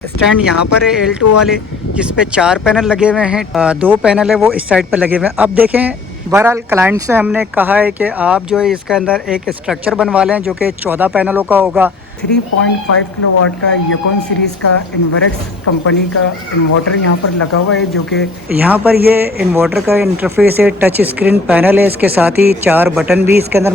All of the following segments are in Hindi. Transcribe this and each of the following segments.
स्टैंड यहाँ पर है L2 वाले, जिस पे 4 पैनल लगे हुए हैं। 2 पैनल है वो इस साइड पर लगे हुए हैं। अब देखें, बहरहाल क्लाइंट से हमने कहा है कि आप जो है इसके अंदर एक स्ट्रक्चर बनवा लें जो कि 14 पैनलों का होगा। 3.5 किलोवाट का यूकॉन सीरीज़ का इन्वर्क्स कंपनी का इन्वर्टर यहाँ पर लगा हुआ है, जो कि यहाँ पर ये इन्वर्टर का इंटरफेस है, टच स्क्रीन पैनल है। इसके साथ ही 4 बटन भी इसके अंदर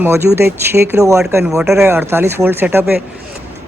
मौजूद है। 6 किलोवाट का इन्वर्टर है, 48 वोल्ट सेटअप है।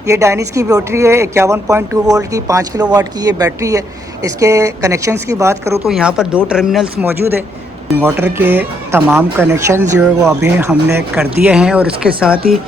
ये डायनिस की बैटरी है, 51.2 वोल्ट की, 5 किलोवाट की ये बैटरी है। इसके कनेक्शंस की बात करूँ तो यहाँ पर 2 टर्मिनल्स मौजूद है। इन्वर्टर के तमाम कनेक्शन जो है वो अभी हमने कर दिए हैं और इसके साथ ही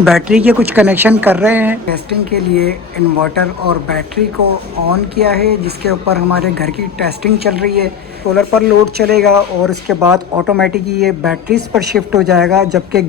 बैटरी के कुछ कनेक्शन कर रहे हैं। टेस्टिंग के लिए इन्वर्टर और बैटरी को ऑन किया है, जिसके ऊपर हमारे घर की टेस्टिंग चल रही है। सोलर पर लोड चलेगा और उसके बाद ऑटोमेटिक ये बैटरीज पर शिफ्ट हो जाएगा। जबकि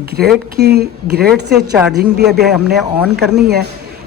ग्रेड से चार्जिंग भी अभी हमने ऑन करनी है,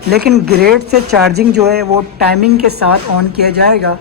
लेकिन ग्रेड से चार्जिंग जो है वो टाइमिंग के साथ ऑन किया जाएगा।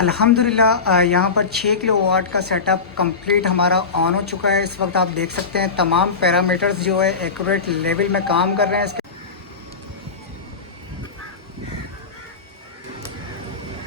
अल्हम्दुलिल्लाह यहाँ पर 6 किलोवाट का सेटअप कंप्लीट हमारा ऑन हो चुका है। इस वक्त आप देख सकते हैं तमाम पैरामीटर्स जो है एक्यूरेट लेवल में काम कर रहे हैं।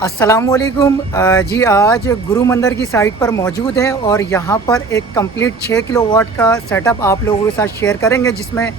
अस्सलामुअलैकुम जी, आज गुरु मंदिर की साइट पर मौजूद हैं और यहाँ पर एक कंप्लीट 6 किलोवाट का सेटअप आप लोगों के साथ शेयर करेंगे, जिसमें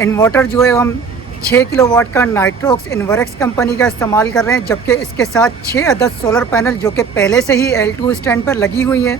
इन्वर्टर जो है हम 6 किलोवाट का नाइट्रोक्स इन्वर्क्स कंपनी का इस्तेमाल कर रहे हैं। जबकि इसके साथ 6 अदद सोलर पैनल जो कि पहले से ही L2 स्टैंड पर लगी हुई हैं।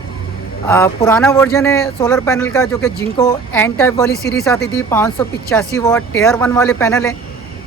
पुराना वर्जन है सोलर पैनल का, जो कि जिनको एन टाइप वाली सीरीज़ आती थी, 585 वाट टियर 1 वाले पैनल हैं।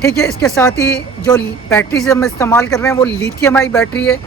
ठीक है, इसके साथ ही जो बैटरी हम इस्तेमाल कर रहे हैं वो लिथियम आई बैटरी है,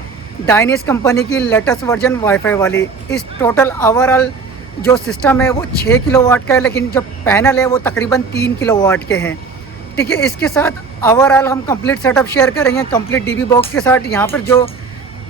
डायनिस कंपनी की लेटेस्ट वर्जन वाईफाई वाली। इस टोटल ओवरऑल जो सिस्टम है वो 6 किलोवाट का है, लेकिन जो पैनल है वो तकरीबन 3 किलोवाट के हैं। ठीक है, इसके साथ ओवरऑल हम कंप्लीट सेटअप शेयर करेंगे कंप्लीट डीबी बॉक्स के साथ। यहाँ पर जो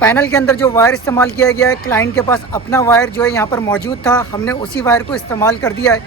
पैनल के अंदर जो वायर इस्तेमाल किया गया है, क्लाइंट के पास अपना वायर जो है यहाँ पर मौजूद था, हमने उसी वायर को इस्तेमाल कर दिया है।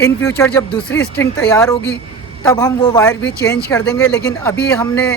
इन फ्यूचर जब दूसरी स्ट्रिंग तैयार होगी तब हम वो वायर भी चेंज कर देंगे, लेकिन अभी हमने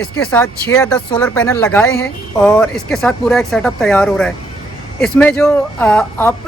इसके साथ 6 या 10 सोलर पैनल लगाए हैं और इसके साथ पूरा एक सेटअप तैयार हो रहा है। इसमें जो आप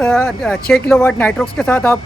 6 किलोवाट नाइट्रोक्स के साथ आप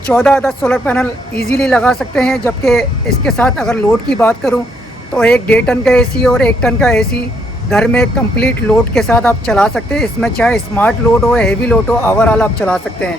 14 10 सोलर पैनल इजीली लगा सकते हैं। जबकि इसके साथ अगर लोड की बात करूं तो एक 1.5 टन का एसी और 1 टन का एसी घर में कंप्लीट लोड के साथ आप चला सकते हैं। इसमें चाहे स्मार्ट लोड हो, हैवी लोड हो, ओवरऑल आप चला सकते हैं।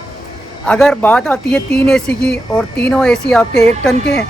अगर बात आती है 3 एसी की और तीनों एसी आपके 1 टन के हैं,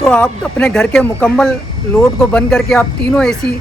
तो आप अपने घर के मुकम्मल लोड को बंद करके आप तीनों एसी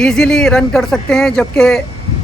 ईज़िली रन कर सकते हैं। जबकि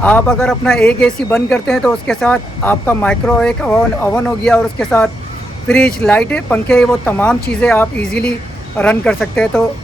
आप अगर अपना एक एसी बंद करते हैं तो उसके साथ आपका माइक्रोवेव ओवन हो गया और उसके साथ फ्रिज, लाइटें, पंखे, वो तमाम चीज़ें आप इजीली रन कर सकते हैं। तो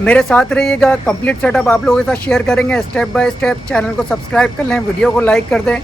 मेरे साथ रहिएगा, कंप्लीट सेटअप आप लोगों के साथ शेयर करेंगे स्टेप बाय स्टेप। चैनल को सब्सक्राइब कर लें, वीडियो को लाइक कर दें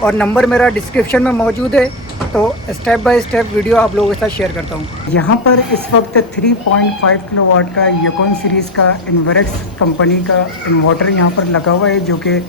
और नंबर मेरा डिस्क्रिप्शन में मौजूद है, तो स्टेप बाय स्टेप वीडियो आप लोगों के साथ शेयर करता हूँ। यहाँ पर इस वक्त 3.5 किलोवाट का यूकॉन सीरीज़ का इन्वर्क्स कंपनी का इन्वर्टर यहाँ पर लगा हुआ है, जो कि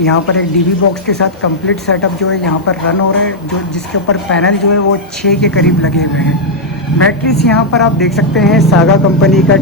यहाँ पर एक डीबी बॉक्स के साथ कंप्लीट सेटअप जो है यहाँ पर रन हो रहा है, जो जिसके ऊपर पैनल जो है वो 6 के करीब लगे हुए हैं। बैटरीज यहाँ पर आप देख सकते हैं सागा कंपनी का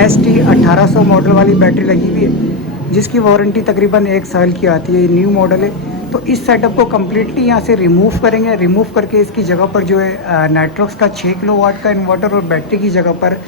ST 1800 मॉडल वाली बैटरी लगी हुई है, जिसकी वारंटी तकरीबन 1 साल की आती है। ये न्यू मॉडल है। तो इस सेटअप को कम्प्लीटली यहाँ से रिमूव करेंगे। रिमूव करके इसकी जगह पर जो है नाइट्रोक्स का 6 किलोवाट का इन्वर्टर और बैटरी की जगह पर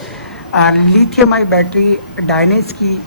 लिथियम आई बैटरी डायनिस की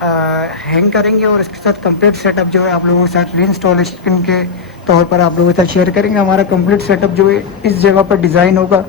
हैंग करेंगे और इसके साथ कंप्लीट सेटअप जो है आप लोगों के साथ रीइंस्टॉलेशन के तौर पर आप लोगों के साथ शेयर करेंगे। हमारा कंप्लीट सेटअप जो है इस जगह पर डिज़ाइन होगा।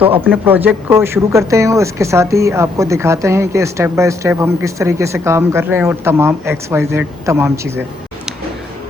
तो अपने प्रोजेक्ट को शुरू करते हैं और इसके साथ ही आपको दिखाते हैं कि स्टेप बाय स्टेप हम किस तरीके से काम कर रहे हैं और तमाम XYZ तमाम चीज़ें।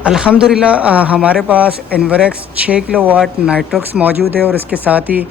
अल्हम्दुलिल्लाह हमारे पास इन्वर्क्स 6 किलोवाट नाइट्रोक्स मौजूद है और इसके साथ ही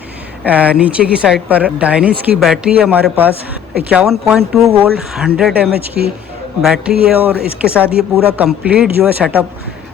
नीचे की साइड पर डायनिस की बैटरी है हमारे पास। 51.2 वोल्ट 100 mAh की बैटरी है और इसके साथ ये पूरा कंप्लीट जो है सेटअप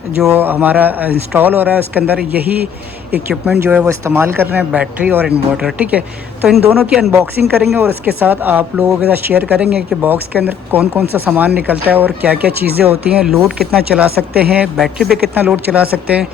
जो हमारा इंस्टॉल हो रहा है, उसके अंदर यही इक्विपमेंट जो है वो इस्तेमाल कर रहे हैं, बैटरी और इन्वर्टर। ठीक है, तो इन दोनों की अनबॉक्सिंग करेंगे और इसके साथ आप लोगों के साथ शेयर करेंगे कि बॉक्स के अंदर कौन कौन सा सामान निकलता है और क्या क्या चीज़ें होती हैं, लोड कितना चला सकते हैं, बैटरी पे कितना लोड चला सकते हैं।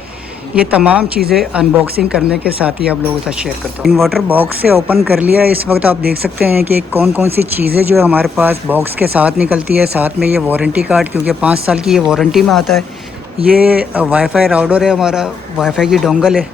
ये तमाम चीज़ें अनबॉक्सिंग करने के साथ ही आप लोगों के साथ शेयर करता हूँ। इन्वर्टर बॉक्स से ओपन कर लिया है। इस वक्त आप देख सकते हैं कि कौन कौन सी चीज़ें जो है हमारे पास बॉक्स के साथ निकलती है। साथ में ये वारंटी कार्ड, क्योंकि 5 साल की ये वारंटी में आता है। ये वाईफाई राउटर है हमारा, वाईफाई की डोंगल है।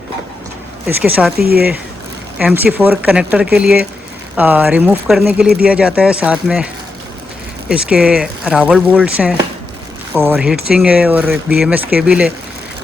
इसके साथ ही ये MC4 कनेक्टर के लिए रिमूव करने के लिए दिया जाता है। साथ में इसके रावल बोल्ट्स हैं और हीट सिंक है और BMS केबल है,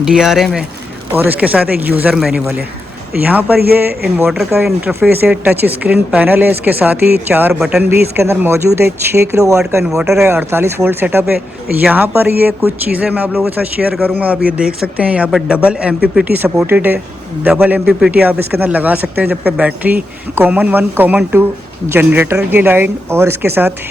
DRM है और इसके साथ एक यूज़र मैनुअल है। यहाँ पर ये इन्वर्टर का इंटरफेस है, टच स्क्रीन पैनल है, इसके साथ ही 4 बटन भी इसके अंदर मौजूद है। 6 किलोवाट का इन्वर्टर है, 48 वोल्ट सेटअप है। यहाँ पर ये कुछ चीज़ें मैं आप लोगों के साथ शेयर करूँगा। आप ये देख सकते हैं यहाँ पर डबल MPPT सपोर्टेड है। डबल MPPT आप इसके अंदर लगा सकते हैं, जबकि बैटरी कॉमन 1 कॉमन 2 जनरेटर की लाइन और इसके साथ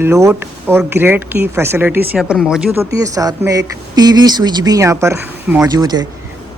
लोड और ग्रेड की फैसिलिटीज़ यहाँ पर मौजूद होती है। साथ में एक PV स्विच भी यहाँ पर मौजूद है।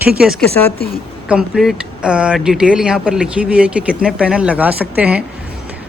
ठीक है, इसके साथ कंप्लीट डिटेल यहाँ पर लिखी हुई है कि कितने पैनल लगा सकते हैं।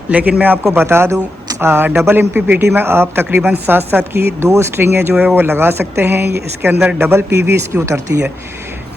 लेकिन मैं आपको बता दूँ, डबल MPPT में आप तकरीबन 7-7 की 2 स्ट्रिंगें जो है वो लगा सकते हैं। इसके अंदर डबल PV इसकी उतरती है।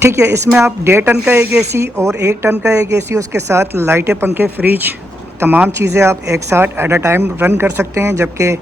ठीक है, इसमें आप 1.5 टन का एक AC और 1 टन का एक AC, उसके साथ लाइटें, पंखे, फ्रिज, तमाम चीज़ें आप एक साथ एट अ टाइम रन कर सकते हैं। जबकि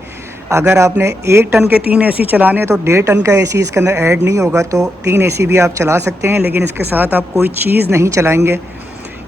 अगर आपने 1 टन के 3 AC चलाने तो 1.5 टन का AC इसके अंदर ऐड नहीं होगा, तो 3 AC भी आप चला सकते हैं। लेकिन इसके साथ आप कोई चीज़ नहीं चलाएंगे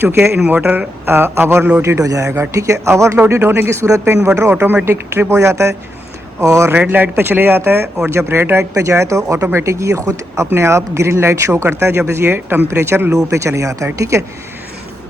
क्योंकि इन्वर्टर ओवरलोडेड हो जाएगा। ठीक है, ओवरलोडेड होने की सूरत पे इन्वर्टर ऑटोमेटिक ट्रिप हो जाता है और रेड लाइट पे चले जाता है। और जब रेड लाइट पे जाए तो ऑटोमेटिक ये ख़ुद अपने आप ग्रीन लाइट शो करता है जब ये टेम्परेचर लो पे चले जाता है। ठीक है,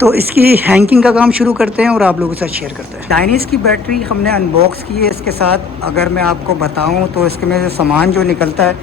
तो इसकी हैंगिंग का काम शुरू करते हैं और आप लोगों के साथ शेयर करते हैं। डायनिस की बैटरी हमने अनबॉक्स की है। इसके साथ अगर मैं आपको बताऊं तो इसके में से सामान जो निकलता है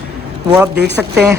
वो आप देख सकते हैं।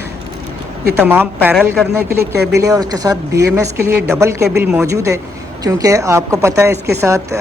ये तमाम पैरल करने के लिए केबल है और उसके साथ BMS के लिए डबल केबल मौजूद है, क्योंकि आपको पता है इसके साथ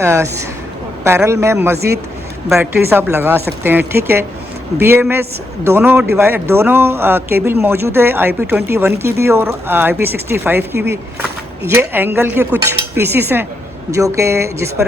पैरल में मज़ीद बैटरीज आप लगा सकते हैं। ठीक है, BMS दोनों केबल मौजूद है, IP21 की भी और IP65 की भी। ये एंगल के कुछ पीसीस हैं जो कि जिस पर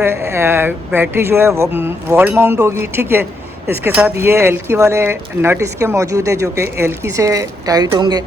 बैटरी जो है वो वॉल माउंट होगी। ठीक है, इसके साथ ये एल्की वाले नट इसके मौजूद है जो कि एल्की से टाइट होंगे।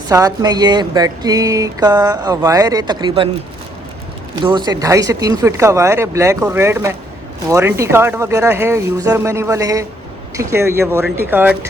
साथ में ये बैटरी का वायर है, तकरीबन 2 से 2.5 से 3 फीट का वायर है, ब्लैक और रेड में। वारंटी कार्ड वगैरह है, यूज़र मैनुअल है। ठीक है, ये वारंटी कार्ड,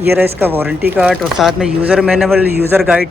ये रहा इसका वारंटी कार्ड और साथ में यूज़र मैनुअल, यूज़र गाइड,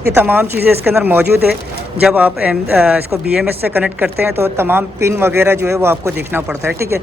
ये तमाम चीज़ें इसके अंदर मौजूद है। जब आप इसको BMS से कनेक्ट करते हैं तो तमाम पिन वगैरह जो है वो आपको देखना पड़ता है। ठीक है,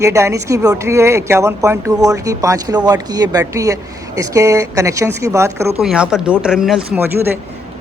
ये डायनिस की बैटरी है, 51.2 वोल्ट की, 5 किलोवाट की ये बैटरी है। इसके कनेक्शंस की बात करूँ तो यहाँ पर 2 टर्मिनल्स मौजूद है।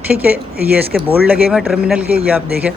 ठीक है, ये इसके बोल्ट लगे हुए हैं टर्मिनल के, ये आप देखें।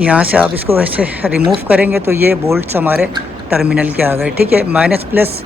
यहाँ से आप इसको ऐसे रिमूव करेंगे तो ये बोल्ट्स हमारे टर्मिनल के आ गए। ठीक है, माइनस प्लस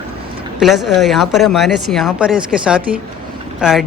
यहाँ पर है, माइनस यहाँ पर है। इसके साथ ही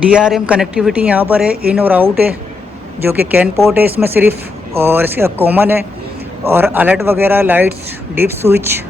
DRM कनेक्टिविटी यहाँ पर है, इन और आउट है, जो कि कैन पोर्ट है इसमें सिर्फ, और इसका कॉमन है। और अलर्ट वगैरह, लाइट्स, डीप स्विच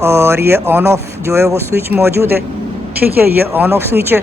और ये ऑन ऑफ जो है वो स्विच मौजूद है। ठीक है, ये ऑन ऑफ स्विच है।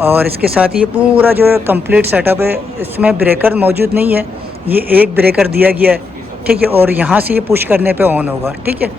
और इसके साथ ये पूरा जो है कंप्लीट सेटअप है। इसमें ब्रेकर मौजूद नहीं है, ये एक ब्रेकर दिया गया है। ठीक है, और यहाँ से ये पुश करने पे ऑन होगा। ठीक है,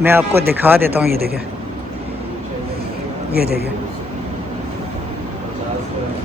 मैं आपको दिखा देता हूँ। ये देखें, ये देखें,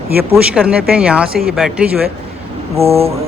ये पुश करने पे यहाँ से ये बैटरी जो है वो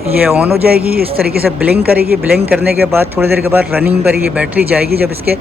ये ऑन हो जाएगी, इस तरीके से ब्लिंक करेगी। ब्लिंक करने के बाद थोड़ी देर के बाद रनिंग पर ये बैटरी जाएगी जब इसके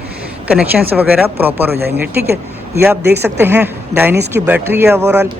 कनेक्शंस वगैरह प्रॉपर हो जाएंगे। ठीक है, ये आप देख सकते हैं डायनिस की बैटरी है ओवरऑल।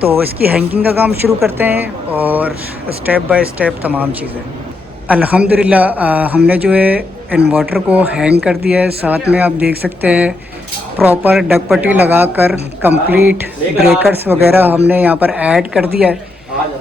तो इसकी हैंगिंग का काम शुरू करते हैं और स्टेप बाय स्टेप तमाम चीज़ें। अल्हम्दुलिल्लाह हमने जो है इन्वर्टर को हैंग कर दिया है। साथ में आप देख सकते हैं प्रॉपर डग पट्टी लगाकर कंप्लीट ब्रेकर्स वगैरह हमने यहाँ पर ऐड कर दिया है।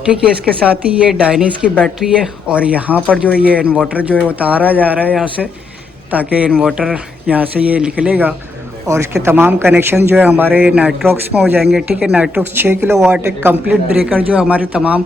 ठीक है, इसके साथ ही ये डायनिस की बैटरी है और यहाँ पर जो ये इन्वर्टर जो है उतारा जा रहा है यहाँ से, ताकि इन्वर्टर यहाँ से ये निकलेगा और इसके तमाम कनेक्शन जो है हमारे नाइट्रॉक्स में हो जाएंगे। ठीक है, नाइट्रॉक्स 6 किलोवाट एक कंप्लीट ब्रेकर जो हमारे तमाम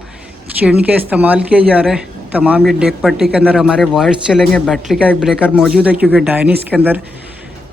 चेन के इस्तेमाल किए जा रहे हैं। तमाम ये डेक पट्टी के अंदर हमारे वायर्स चलेंगे। बैटरी का एक ब्रेकर मौजूद है क्योंकि डायनिस के अंदर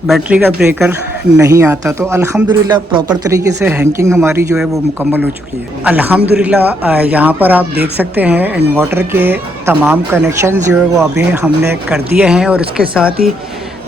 बैटरी का ब्रेकर नहीं आता। तो अल्हम्दुलिल्लाह प्रॉपर तरीके से हैंगिंग हमारी जो है वो मुकम्मल हो चुकी है। अल्हम्दुलिल्लाह यहाँ पर आप देख सकते हैं इन्वर्टर के तमाम कनेक्शन जो है वो अभी हमने कर दिए हैं और इसके साथ ही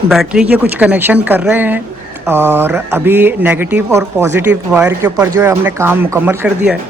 बैटरी के कुछ कनेक्शन कर रहे हैं और अभी नेगेटिव और पॉजिटिव वायर के ऊपर जो है हमने काम मुकम्मल कर दिया है।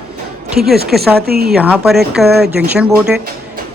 ठीक है, इसके साथ ही यहाँ पर एक जंक्शन बोर्ड है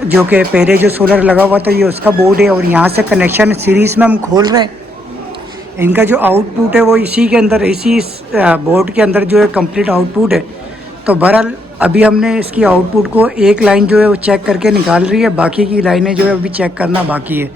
जो कि पहले जो सोलर लगा हुआ था ये उसका बोर्ड है और यहाँ से कनेक्शन सीरीज़ में हम खोल रहे हैं। इनका जो आउटपुट है वो इसी के अंदर, इसी बोर्ड के अंदर जो है कंप्लीट आउटपुट है। तो बहरहाल अभी हमने इसकी आउटपुट को एक लाइन जो है वो चेक करके निकाल रही है, बाकी की लाइनें जो है अभी चेक करना बाकी है।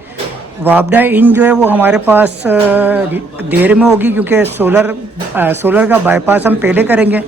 वापडा इन जो है वो हमारे पास देर में होगी, क्योंकि सोलर का बाईपास हम पहले करेंगे,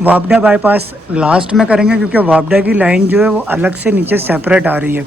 वापडा बाईपास लास्ट में करेंगे, क्योंकि वापडा की लाइन जो है वो अलग से नीचे सेपरेट आ रही है।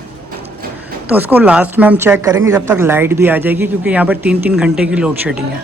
तो उसको लास्ट में हम चेक करेंगे जब तक लाइट भी आ जाएगी, क्योंकि यहाँ पर 3-3 घंटे की लोड शेडिंग है।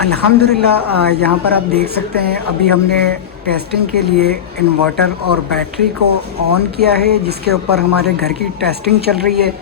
अल्हम्दुलिल्लाह यहाँ पर आप देख सकते हैं अभी हमने टेस्टिंग के लिए इन्वर्टर और बैटरी को ऑन किया है, जिसके ऊपर हमारे घर की टेस्टिंग चल रही है।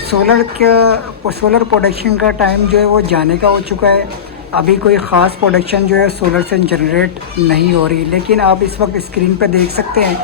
सोलर प्रोडक्शन का टाइम जो है वो जाने का हो चुका है। अभी कोई ख़ास प्रोडक्शन जो है सोलर से जनरेट नहीं हो रही, लेकिन आप इस वक्त स्क्रीन पर देख सकते हैं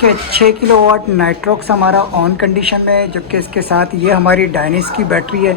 कि 6 किलोवाट नाइट्रोक्स हमारा ऑन कंडीशन में है, जबकि इसके साथ ये हमारी डायनेस की बैटरी है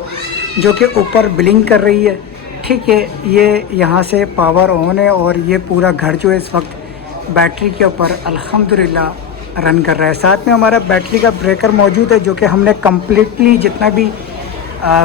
जो कि ऊपर ब्लिंक कर रही है। ठीक है, ये यहाँ से पावर ऑन है और ये पूरा घर जो है इस वक्त बैटरी के ऊपर अल्हम्दुलिल्लाह रन कर रहा है। साथ में हमारा बैटरी का ब्रेकर मौजूद है, जो कि हमने कम्प्लीटली जितना भी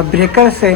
ब्रेकर्स है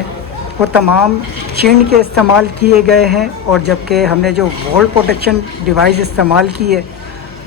वो तमाम चिंड के इस्तेमाल किए गए हैं, और जबकि हमने जो वोल्ट प्रोटेक्शन डिवाइस इस्तेमाल की है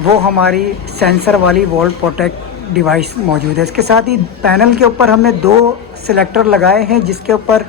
वो हमारी सेंसर वाली वोल्ट प्रोटेक्ट डिवाइस मौजूद है। इसके साथ ही पैनल के ऊपर हमने 2 सिलेक्टर लगाए हैं, जिसके ऊपर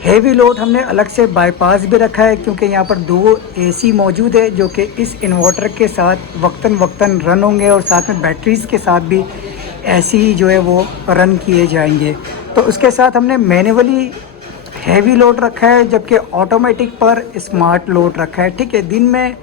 हेवी लोड हमने अलग से बाईपास भी रखा है, क्योंकि यहाँ पर 2 एसी मौजूद है जो कि इस इन्वर्टर के साथ वक्तन रन होंगे, और साथ में बैटरीज़ के साथ भी एसी जो है वो रन किए जाएंगे। तो उसके साथ हमने मैनुअली हैवी लोड रखा है, जबकि ऑटोमेटिक पर स्मार्ट लोड रखा है। ठीक है, दिन में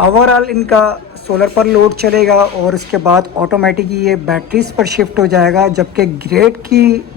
ओवरऑल इनका सोलर पर लोड चलेगा और उसके बाद ऑटोमेटिक ये बैटरीज पर शिफ्ट हो जाएगा, जबकि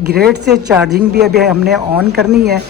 ग्रेड से चार्जिंग भी अभी हमने ऑन करनी है,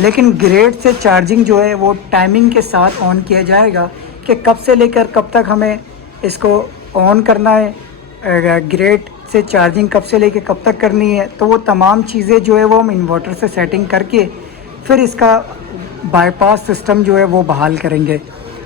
लेकिन ग्रेड से चार्जिंग जो है वो टाइमिंग के साथ ऑन किया जाएगा कि कब से लेकर कब तक हमें इसको ऑन करना है, ग्रेड से चार्जिंग कब से लेकर कब तक करनी है। तो वो तमाम चीज़ें जो है वो हम इन्वर्टर से सेटिंग करके फिर इसका बाईपास सिस्टम जो है वो बहाल करेंगे।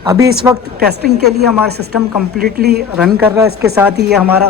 अभी इस वक्त टेस्टिंग के लिए हमारा सिस्टम कम्प्लीटली रन कर रहा है। इसके साथ ही ये हमारा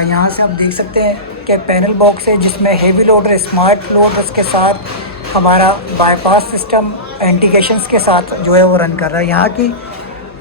यहाँ से आप देख सकते हैं कि पैनल बॉक्स है, जिसमें हेवी लोडर स्मार्ट लोड, उसके साथ हमारा बाईपास सिस्टम इंडिकेशंस के साथ जो है वो रन कर रहा है।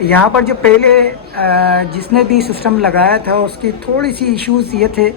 यहाँ पर जो पहले जिसने भी सिस्टम लगाया था उसकी थोड़ी सी इश्यूज़ ये थे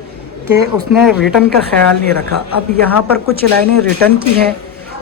कि उसने रिटर्न का ख्याल नहीं रखा। अब यहाँ पर कुछ लाइनें रिटर्न की हैं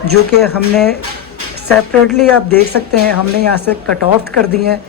जो कि हमने सेपरेटली आप देख सकते हैं हमने यहाँ से कट ऑफ कर दी हैं,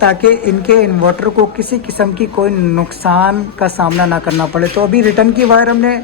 ताकि इनके इन्वर्टर को किसी किस्म की कोई नुकसान का सामना ना करना पड़े। तो अभी रिटर्न की वायर हमने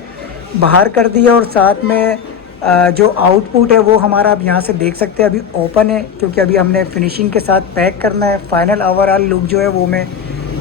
बाहर कर दी है, और साथ में जो आउटपुट है वो हमारा आप यहाँ से देख सकते हैं अभी ओपन है, क्योंकि अभी हमने फिनिशिंग के साथ पैक करना है। फाइनल ओवरऑल लुक जो है वो मैं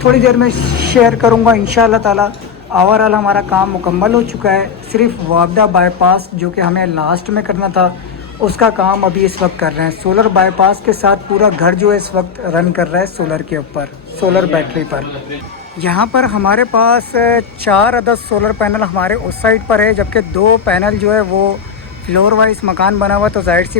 थोड़ी देर में शेयर करूँगा इंशाल्लाह ताला। ओवरऑल हमारा काम मुकम्मल हो चुका है, सिर्फ वापडा बाईपास जो कि हमें लास्ट में करना था उसका काम अभी इस वक्त कर रहे हैं। सोलर बाईपास के साथ पूरा घर जो है इस वक्त रन कर रहा है सोलर के ऊपर, सोलर बैटरी पर। यहाँ पर हमारे पास 4 अदद सोलर पैनल हमारे उस साइड पर है, जबकि 2 पैनल जो है वो फ्लोर वाइज मकान बना हुआ, तो जाहिर सी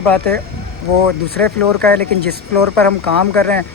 बात है वो दूसरे फ्लोर का है। लेकिन जिस फ्लोर पर हम काम कर रहे हैं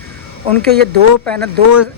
उनके ये 2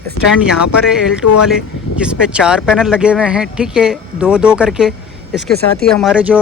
स्टैंड यहाँ पर है L2 वाले, जिस पे 4 पैनल लगे हुए हैं। ठीक है, 2-2 करके। इसके साथ ही हमारे जो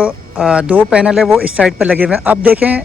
2 पैनल है वो इस साइड पर लगे हुए हैं। अब देखें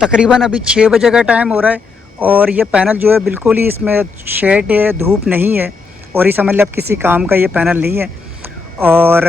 तकरीबन अभी 6 बजे का टाइम हो रहा है, और ये पैनल जो है बिल्कुल ही इसमें शेड है, धूप नहीं है, और ये समझ लें अब किसी काम का ये पैनल नहीं है। और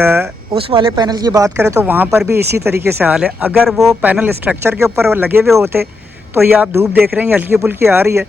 उस वाले पैनल की बात करें तो वहाँ पर भी इसी तरीके से हाल है। अगर वो पैनल स्ट्रक्चर के ऊपर लगे हुए होते तो ये आप धूप देख रहे हैं हल्की फुल्की आ रही है,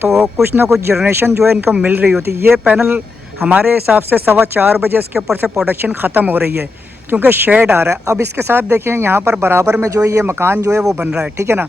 तो कुछ ना कुछ जनरेशन जो है इनको मिल रही होती। ये पैनल हमारे हिसाब से 4:15 बजे इसके ऊपर से प्रोडक्शन ख़त्म हो रही है, क्योंकि शेड आ रहा है। अब इसके साथ देखें यहाँ पर बराबर में जो ये मकान जो है वो बन रहा है, ठीक है ना।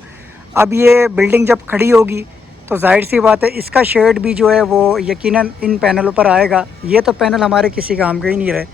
अब ये बिल्डिंग जब खड़ी होगी तो जाहिर सी बात है इसका शेड भी जो है वो यकीनन इन पैनलों पर आएगा। ये तो पैनल हमारे किसी काम के ही नहीं रहे,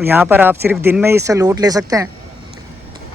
यहाँ पर आप सिर्फ दिन में ही इससे लोड ले सकते हैं।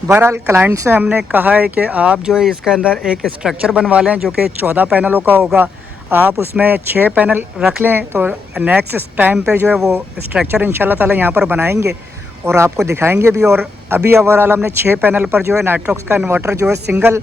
बहरहाल क्लाइंट से हमने कहा है कि आप जो है इसके अंदर एक स्ट्रक्चर बनवा लें जो कि 14 पैनलों का होगा। आप उसमें 6 पैनल रख लें, तो नेक्स्ट टाइम पे जो है वो स्ट्रक्चर इंशाल्लाह ताला यहाँ पर बनाएंगे और आपको दिखाएंगे भी। और अभी ओवरऑल हमने 6 पैनल पर जो है नाइट्रोक्स का इन्वर्टर जो है सिंगल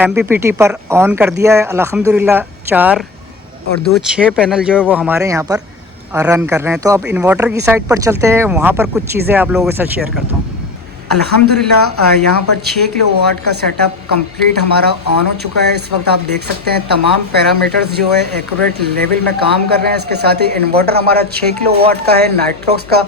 MPPT पर ऑन कर दिया है। अल्हम्दुलिल्लाह 4 और 2 6 पैनल जो है वो हमारे यहाँ पर रन कर रहे हैं। तो अब इन्वर्टर की साइड पर चलते हैं, वहाँ पर कुछ चीज़ें आप लोगों के साथ शेयर करता हूँ। अल्हम्दुलिल्लाह यहाँ पर 6 किलोवाट का सेटअप कंप्लीट हमारा ऑन हो चुका है। इस वक्त आप देख सकते हैं तमाम पैरामीटर्स जो है एक्यूरेट लेवल में काम कर रहे हैं। इसके साथ ही इन्वर्टर हमारा 6 किलोवाट का है नाइट्रोक्स का,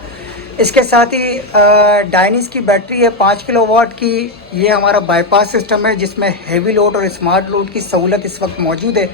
इसके साथ ही डायनिस की बैटरी है 5 किलोवाट की। ये हमारा बाईपास सिस्टम है जिसमें हैवी लोड और स्मार्ट लोड की सहूलत इस वक्त मौजूद है।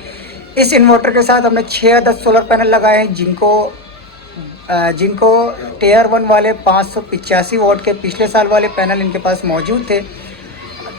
इस इन्वर्टर के साथ हमने 6 अदद सोलर पैनल लगाए हैं जिनको टेयर 1 वाले 585 वाट के पिछले साल वाले पैनल इनके पास मौजूद थे,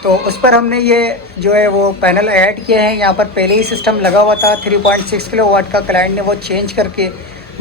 तो उस पर हमने ये जो है वो पैनल ऐड किए हैं। यहाँ पर पहले ही सिस्टम लगा हुआ था 3.6 किलोवाट का, क्लाइंट ने वो चेंज करके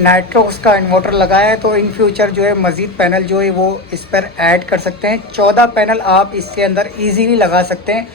नाइट्रोक्स का इन्वर्टर लगाया है। तो इन फ्यूचर जो है मज़ीद पैनल जो है वो इस पर ऐड कर सकते हैं। 14 पैनल आप इसके अंदर ईजीली लगा सकते हैं।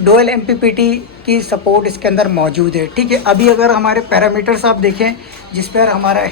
डुअल MPPT की सपोर्ट इसके अंदर मौजूद है। ठीक है, अभी अगर हमारे पैरामीटर्स आप देखें जिस पर हमारा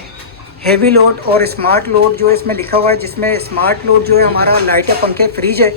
हैवी लोड और स्मार्ट लोड जो है इसमें लिखा हुआ है, जिसमें स्मार्ट लोड जो है हमारा लाइटें, पंखे, फ्रिज है।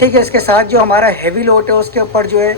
ठीक है, इसके साथ जो हमारा हैवी लोड है उसके ऊपर जो है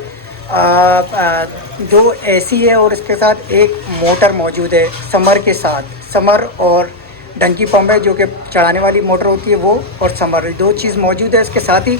जो AC है और इसके साथ एक मोटर मौजूद है समर के साथ। समर और डंकी पंप है जो कि चढ़ाने वाली मोटर होती है वो, और समर, 2 चीज़ मौजूद है इसके साथ ही।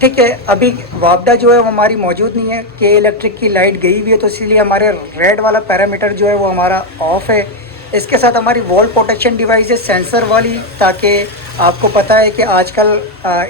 ठीक है, अभी वापडा जो है वो हमारी मौजूद नहीं है, के इलेक्ट्रिक की लाइट गई हुई है, तो इसलिए हमारे रेड वाला पैरामीटर जो है वो हमारा ऑफ है। इसके साथ हमारी वॉल प्रोटेक्शन डिवाइस है सेंसर वाली, ताकि आपको पता है कि आजकल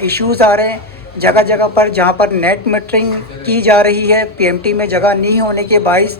इश्यूज़ आ रहे हैं जगह जगह पर जहाँ पर नेट मीटरिंग की जा रही है, PMT में जगह नहीं होने के बाइस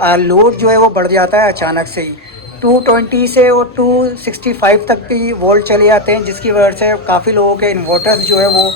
लोड जो है वो बढ़ जाता है अचानक से ही। 220 से और 265 तक भी वोल्ट चले जाते हैं, जिसकी वजह से काफ़ी लोगों के इन्वर्टर्स जो है वो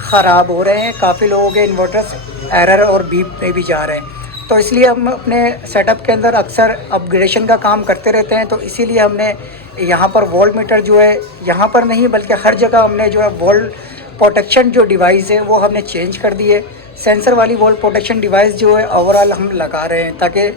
ख़राब हो रहे हैं, काफ़ी लोगों के इन्वर्टर्स एरर और बीप में भी जा रहे हैं। तो इसलिए हम अपने सेटअप के अंदर अक्सर अपग्रेडेशन का काम करते रहते हैं, तो इसीलिए हमने यहाँ पर वोल्ट मीटर जो है, यहाँ पर नहीं बल्कि हर जगह हमने जो है वोल्ट प्रोटेक्शन जो डिवाइस है वो हमने चेंज कर दी है। सेंसर वाली वोल्ट प्रोटेक्शन डिवाइस जो है ओवरऑल हम लगा रहे हैं, ताकि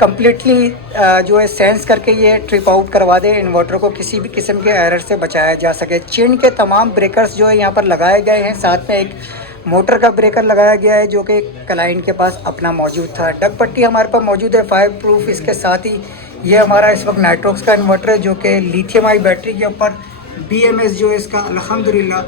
कम्प्लीटली जो है सेंस करके ये ट्रिप आउट करवा दे, इन्वर्टर को किसी भी किस्म के एरर से बचाया जा सके। चेन के तमाम ब्रेकर्स जो है यहाँ पर लगाए गए हैं, साथ में एक मोटर का ब्रेकर लगाया गया है जो कि क्लाइंट के पास अपना मौजूद था। डग पट्टी हमारे पास मौजूद है फायर प्रूफ। इसके साथ ही ये हमारा इस वक्त नाइट्रोक्स का इन्वर्टर है जो कि लिथियम आई बैटरी के ऊपर BMS जो है इसका अल्हम्दुलिल्लाह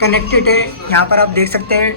कनेक्टेड है। यहाँ पर आप देख सकते हैं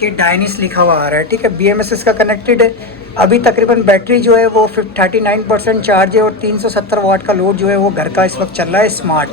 कि डायनिस लिखा हुआ आ रहा है। ठीक है, BMS इसका कनेक्टेड है। अभी तकरीबन बैटरी जो है वो 39% चार्ज है और 370 वाट का लोड जो है वो घर का इस वक्त चल रहा है स्मार्ट।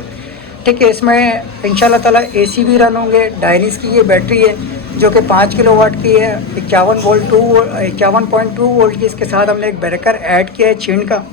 ठीक है, इसमें इंशाल्लाह ताला AC भी रन होंगे। डायनिस की ये बैटरी है जो कि 5 किलोवाट की है, 51.2 वोल्ट की। इसके साथ हमने एक ब्रेकर ऐड किया है चेन का,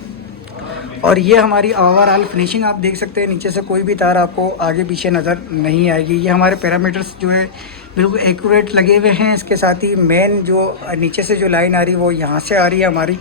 और ये हमारी ओवरऑल फिनिशिंग आप देख सकते हैं। नीचे से कोई भी तार आपको आगे पीछे नज़र नहीं आएगी। ये हमारे पैरामीटर्स जो है बिल्कुल एक्यूरेट लगे हुए हैं। इसके साथ ही मेन जो नीचे से जो लाइन आ रही है वो यहाँ से आ रही है हमारी,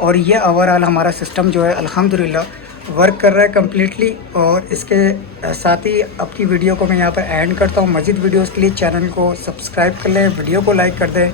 और ये ओवरऑल हमारा सिस्टम जो है अल्हम्दुलिल्लाह वर्क कर रहा है कम्प्लीटली। और इसके साथ ही अपनी वीडियो को मैं यहाँ पर एंड करता हूँ। मज़ीद वीडियोज़ के लिए चैनल को सब्सक्राइब कर लें, वीडियो को लाइक कर दें।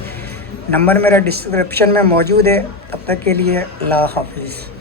नंबर मेरा डिस्क्रिप्शन में मौजूद है। तब तक के लिए अल्लाह हाफिज़।